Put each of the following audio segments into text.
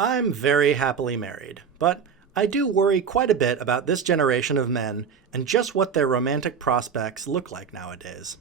I'm very happily married, but I do worry quite a bit about this generation of men and just what their romantic prospects look like nowadays.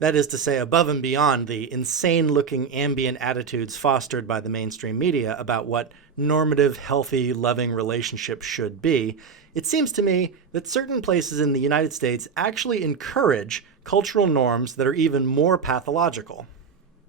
That is to say, above and beyond the insane-looking ambient attitudes fostered by the mainstream media about what normative, healthy, loving relationships should be, it seems to me that certain places in the United States actually encourage cultural norms that are even more pathological.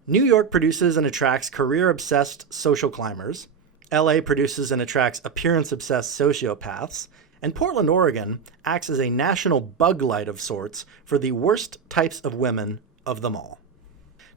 New York produces and attracts career-obsessed social climbers, LA produces and attracts appearance-obsessed sociopaths, and Portland, Oregon acts as a national bug light of sorts for the worst types of women of them all.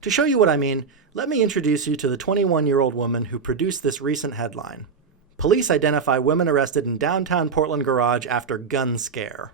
To show you what I mean, let me introduce you to the 21-year-old woman who produced this recent headline. Police identify women arrested in downtown Portland garage after gun scare.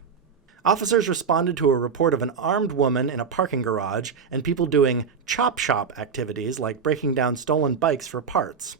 Officers responded to a report of an armed woman in a parking garage and people doing chop shop activities like breaking down stolen bikes for parts.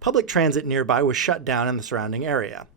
Public transit nearby was shut down in the surrounding area.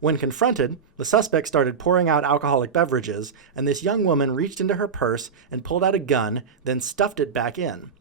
When confronted, the suspect started pouring out alcoholic beverages, and this young woman reached into her purse and pulled out a gun, then stuffed it back in.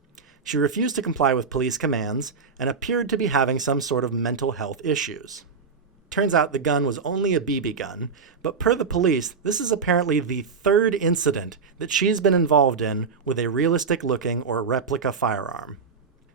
She refused to comply with police commands and appeared to be having some sort of mental health issues. Turns out the gun was only a BB gun, but per the police, this is apparently the third incident that she's been involved in with a realistic-looking or replica firearm.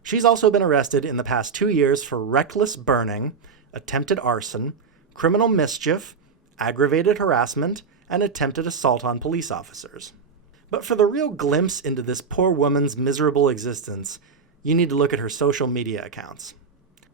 She's also been arrested in the past 2 years for reckless burning, attempted arson, criminal mischief, aggravated harassment, and attempted assault on police officers. But for the real glimpse into this poor woman's miserable existence, you need to look at her social media accounts.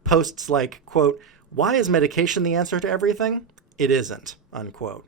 Posts like, quote, "Why is medication the answer to everything? It isn't," unquote.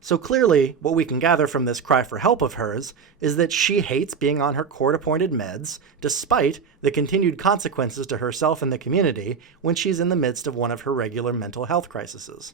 So clearly, what we can gather from this cry for help of hers is that she hates being on her court-appointed meds, despite the continued consequences to herself and the community when she's in the midst of one of her regular mental health crises.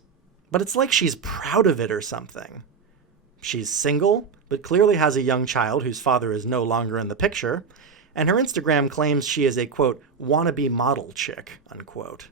But it's like she's proud of it or something. She's single, but clearly has a young child whose father is no longer in the picture, and her Instagram claims she is a, quote, wannabe model chick, unquote.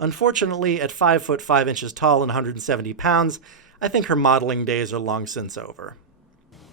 Unfortunately, at 5 foot 5 inches tall and 170 pounds, I think her modeling days are long since over.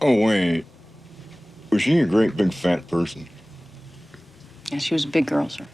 Oh, wait. Was she a great big fat person? Yeah, she was a big girl, sir.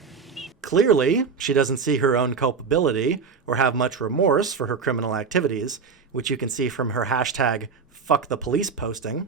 Clearly, she doesn't see her own culpability or have much remorse for her criminal activities, which you can see from her hashtag #FuckThePolice posting.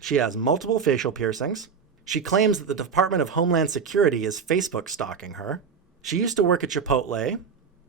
She has multiple facial piercings. She claims that the Department of Homeland Security is Facebook stalking her. She used to work at Chipotle.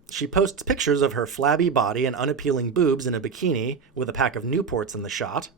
She posts pictures of her flabby body and unappealing boobs in a bikini with a pack of Newports in the shot.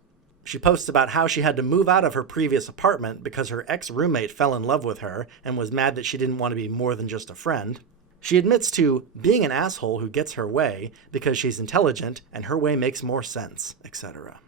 She posts about how she had to move out of her previous apartment because her ex-roommate fell in love with her and was mad that she didn't want to be more than just a friend. She admits to being an asshole who gets her way because she's intelligent and her way makes more sense, etc.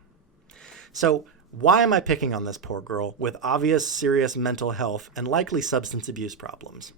So why am I picking on this poor girl with obvious serious mental health and likely substance abuse problems?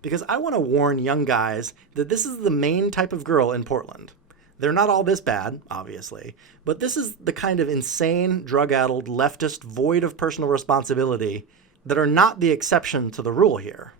Because I want to warn young guys that this is the main type of girl in Portland. They're not all this bad, obviously, but this is the kind of insane, drug-addled, leftist, void of personal responsibility that are not the exception to the rule here.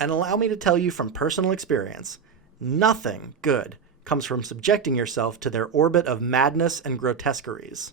And allow me to tell you from personal experience, nothing good comes from subjecting yourself to their orbit of madness and grotesqueries.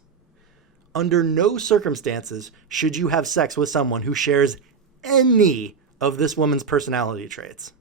Under no circumstances should you have sex with someone who shares any of this woman's personality traits.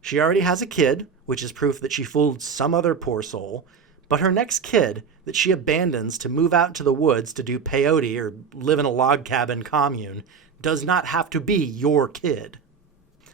She already has a kid, which is proof that she fooled some other poor soul, but her next kid that she abandons to move out into the woods to do peyote or live in a log cabin commune does not have to be your kid.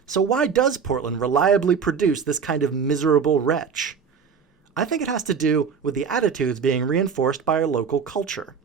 So why does Portland reliably produce this kind of miserable wretch? I think it has to do with the attitudes being reinforced by our local culture.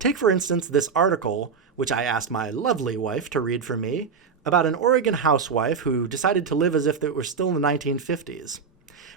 Take, for instance, this article, which I asked my lovely wife to read for me, about an Oregon housewife who decided to live as if it were still in the 1950s,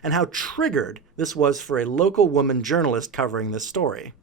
and how triggered this was for a local woman journalist covering this story.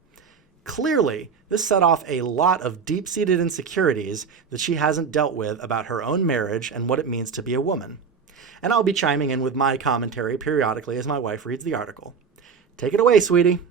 Clearly, this set off a lot of deep-seated insecurities that she hasn't dealt with about her own marriage and what it means to be a woman. And I'll be chiming in with my commentary periodically as my wife reads the article. Take it away, sweetie.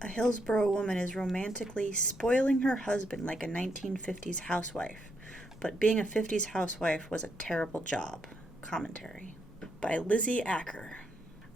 A Hillsborough woman is romantically spoiling her husband like a 1950s housewife, but being a 50s housewife was a terrible job. Commentary by Lizzie Acker.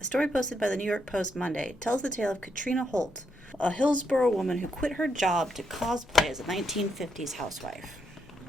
A story posted by the New York Post Monday tells the tale of Katrina Holt, a Hillsborough woman who quit her job to cosplay as a 1950s housewife.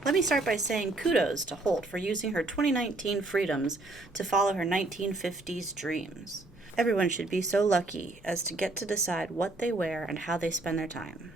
Let me start by saying kudos to Holt for using her 2019 freedoms to follow her 1950s dreams. Everyone should be so lucky as to get to decide what they wear and how they spend their time.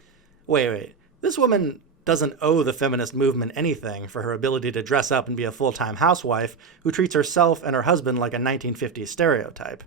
Wait. This woman doesn't owe the feminist movement anything for her ability to dress up and be a full-time housewife who treats herself and her husband like a 1950s stereotype.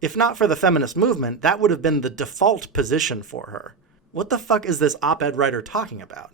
If not for the feminist movement, that would have been the default position for her. What the fuck is this op-ed writer talking about?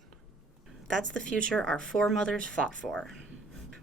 That's the future our foremothers fought for.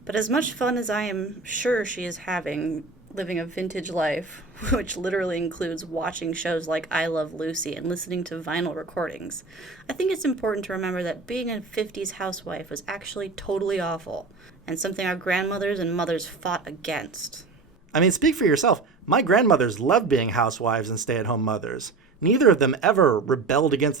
But as much fun as I am sure she is having living a vintage life, which literally includes watching shows like I Love Lucy and listening to vinyl recordings, I think it's important to remember that being a 50s housewife was actually totally awful, and something our grandmothers and mothers fought against. I mean, speak for yourself. My grandmothers loved being housewives and stay-at-home mothers. Neither of them ever rebelled against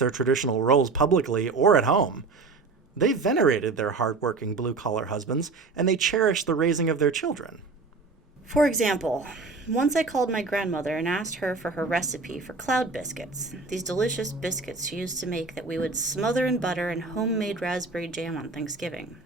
their traditional roles publicly or at home. They venerated their hard-working blue-collar husbands, and they cherished the raising of their children. For example, once I called my grandmother and asked her for her recipe for cloud biscuits, these delicious biscuits she used to make that we would smother in butter and homemade raspberry jam on Thanksgiving.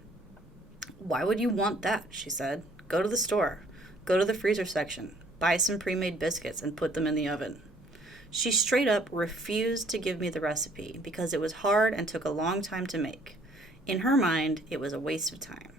"Why would you want that?" she said. "Go to the store. Go to the freezer section. Buy some pre-made biscuits and put them in the oven." She straight up refused to give me the recipe because it was hard and took a long time to make. In her mind, it was a waste of time.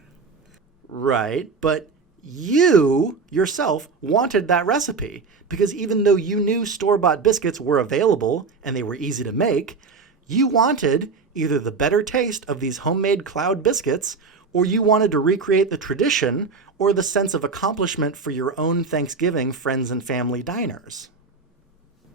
Right, but you, yourself, wanted that recipe, because even though you knew store-bought biscuits were available and they were easy to make, you wanted either the better taste of these homemade cloud biscuits, or you wanted to recreate the tradition or the sense of accomplishment for your own Thanksgiving friends and family diners.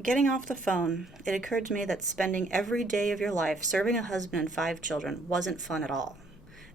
Getting off the phone, it occurred to me that spending every day of your life serving a husband and 5 children wasn't fun at all.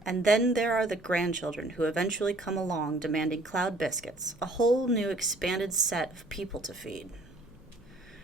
And then there are the grandchildren who eventually come along demanding cloud biscuits, a whole new expanded set of people to feed.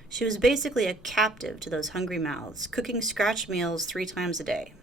She was basically a captive to those hungry mouths, cooking scratch meals 3 times a day.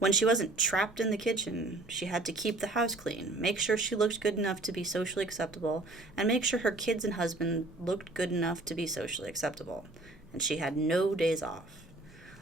When she wasn't trapped in the kitchen, she had to keep the house clean, make sure she looked good enough to be socially acceptable, and make sure her kids and husband looked good enough to be socially acceptable. And she had no days off.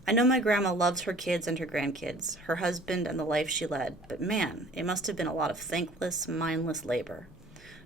I know my grandma loves her kids and her grandkids, her husband and the life she led, but man, it must have been a lot of thankless, mindless labor.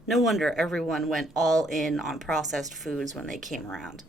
No wonder everyone went all in on processed foods when they came around.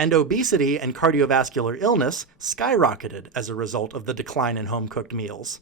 And obesity and cardiovascular illness skyrocketed as a result of the decline in home-cooked meals.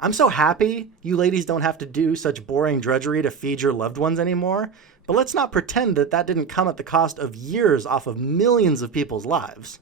I'm so happy you ladies don't have to do such boring drudgery to feed your loved ones anymore, but let's not pretend that that didn't come at the cost of years off of millions of people's lives.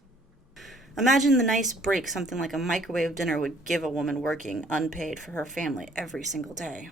Imagine the nice break something like a microwave dinner would give a woman working unpaid for her family every single day.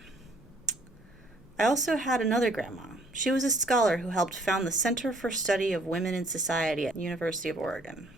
I also had another grandma. She was a scholar who helped found the Center for Study of Women in Society at the University of Oregon.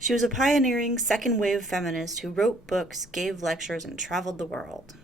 She was a pioneering second-wave feminist who wrote books, gave lectures, and traveled the world.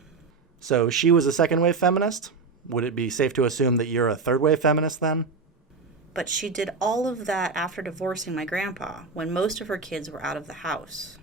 So she was a second-wave feminist? Would it be safe to assume that you're a third-wave feminist then? But she did all of that after divorcing my grandpa, when most of her kids were out of the house.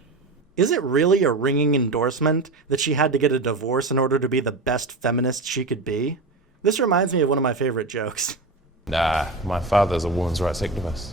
Is it really a ringing endorsement that she had to get a divorce in order to be the best feminist she could be? This reminds me of one of my favorite jokes. Nah, my father's a women's rights activist.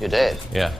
Your dad? Yeah.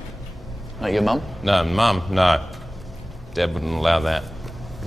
Not your mum? No, Mum, no. Dad wouldn't allow that.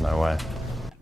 No way.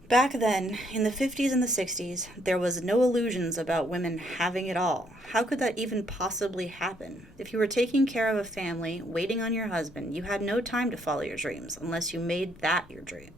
Back then, in the 50s and the 60s, there was no illusions about women having it all. How could that even possibly happen? If you were taking care of a family, waiting on your husband, you had no time to follow your dreams unless you made that your dream.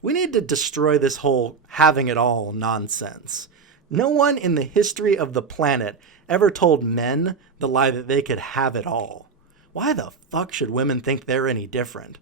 We need to destroy this whole having it all nonsense. No one in the history of the planet ever told men the lie that they could have it all. Why the fuck should women think they're any different?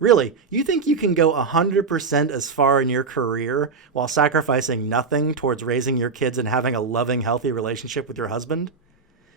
Really, you think you can go 100% as far in your career while sacrificing nothing towards raising your kids and having a loving, healthy relationship with your husband?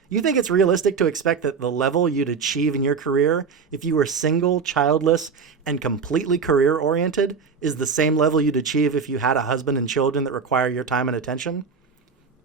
You think it's realistic to expect that the level you'd achieve in your career if you were single, childless, and completely career-oriented is the same level you'd achieve if you had a husband and children that require your time and attention?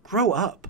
Grow up.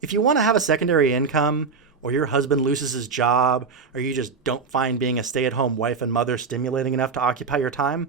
If you want to have a secondary income, or your husband loses his job, or you just don't find being a stay-at-home wife and mother stimulating enough to occupy your time,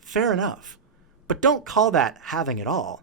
fair enough. But don't call that having it all.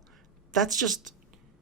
That's just...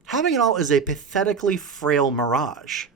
Having it all is a pathetically frail mirage.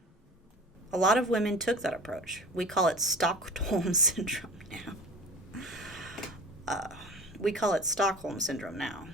A lot of women took that approach. We call it Stockholm Syndrome now. We call it Stockholm Syndrome now.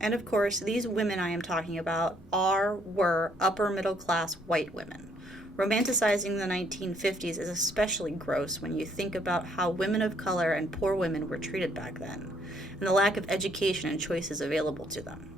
And of course, these women I am talking about were upper middle class white women. Romanticizing the 1950s is especially gross when you think about how women of color and poor women were treated back then, and the lack of education and choices available to them.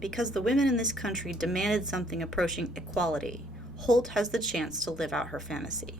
Because the women in this country demanded something approaching equality, Holt has the chance to live out her fantasy.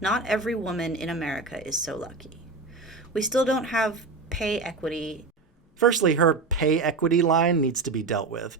Not every woman in America is so lucky. We still don't have pay equity. Firstly, her pay equity line needs to be dealt with.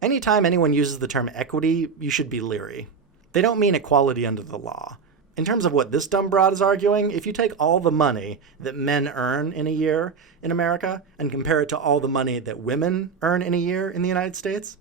Anytime anyone uses the term equity, you should be leery. They don't mean equality under the law. In terms of what this dumb broad is arguing, if you take all the money that men earn in a year in America and compare it to all the money that women earn in a year in the United States,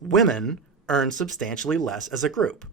women earn substantially less as a group.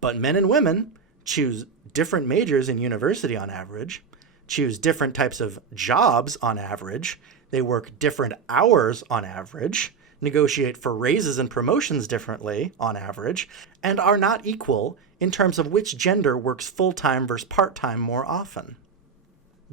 But men and women choose different majors in university on average, choose different types of jobs on average, they work different hours on average, negotiate for raises and promotions differently on average, and are not equal in terms of which gender works full-time versus part-time more often.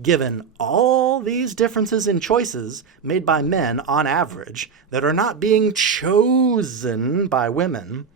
Given all these differences in choices made by men on average that are not being chosen by women,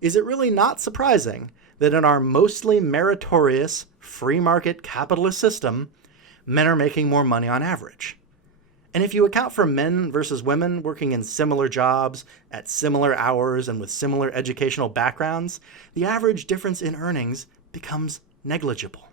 is it really not surprising that in our mostly meritorious free market capitalist system, men are making more money on average? And if you account for men versus women working in similar jobs, at similar hours, and with similar educational backgrounds, the average difference in earnings becomes negligible.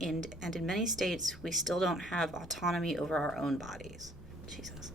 And in many states, we still don't have autonomy over our own bodies. Jesus.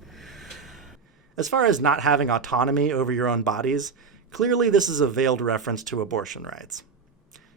As far as not having autonomy over your own bodies, clearly this is a veiled reference to abortion rights.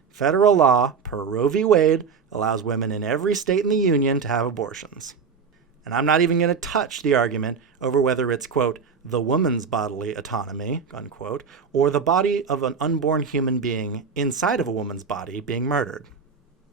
Federal law, per Roe v. Wade, allows women in every state in the union to have abortions. And I'm not even going to touch the argument over whether it's, quote, the woman's bodily autonomy, unquote, or the body of an unborn human being inside of a woman's body being murdered.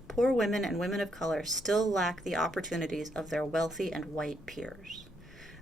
Poor women and women of color still lack the opportunities of their wealthy and white peers.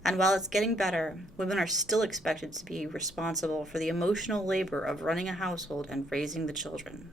And while it's getting better, women are still expected to be responsible for the emotional labor of running a household and raising the children.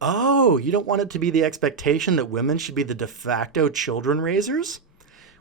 Oh, you don't want it to be the expectation that women should be the de facto children raisers?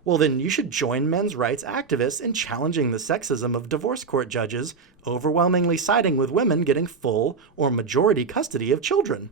Well, then you should join men's rights activists in challenging the sexism of divorce court judges overwhelmingly siding with women getting full or majority custody of children.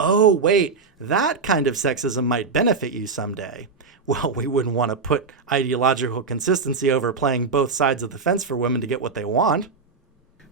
Oh, wait, that kind of sexism might benefit you someday. Well, we wouldn't want to put ideological consistency over playing both sides of the fence for women to get what they want.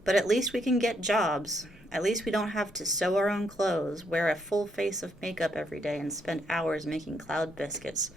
But at least we can get jobs. At least we don't have to sew our own clothes, wear a full face of makeup every day, and spend hours making cloud biscuits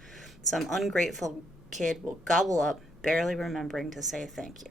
some ungrateful kid will gobble up, barely remembering to say thank you.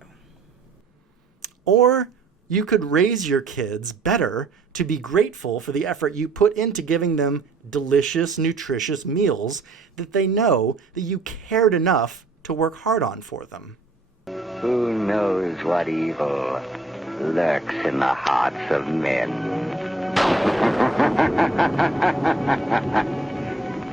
Or you could raise your kids better to be grateful for the effort you put into giving them delicious, nutritious meals that they know that you cared enough to work hard on for them. Who knows what evil lurks in the hearts of men?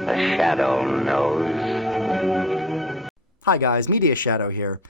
The shadow knows. Hi guys, Media Shadow here.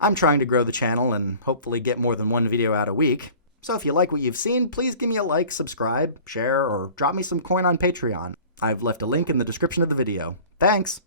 I'm trying to grow the channel and hopefully get more than one video out a week. So if you like what you've seen, please give me a like, subscribe, share, or drop me some coin on Patreon. I've left a link in the description of the video. Thanks!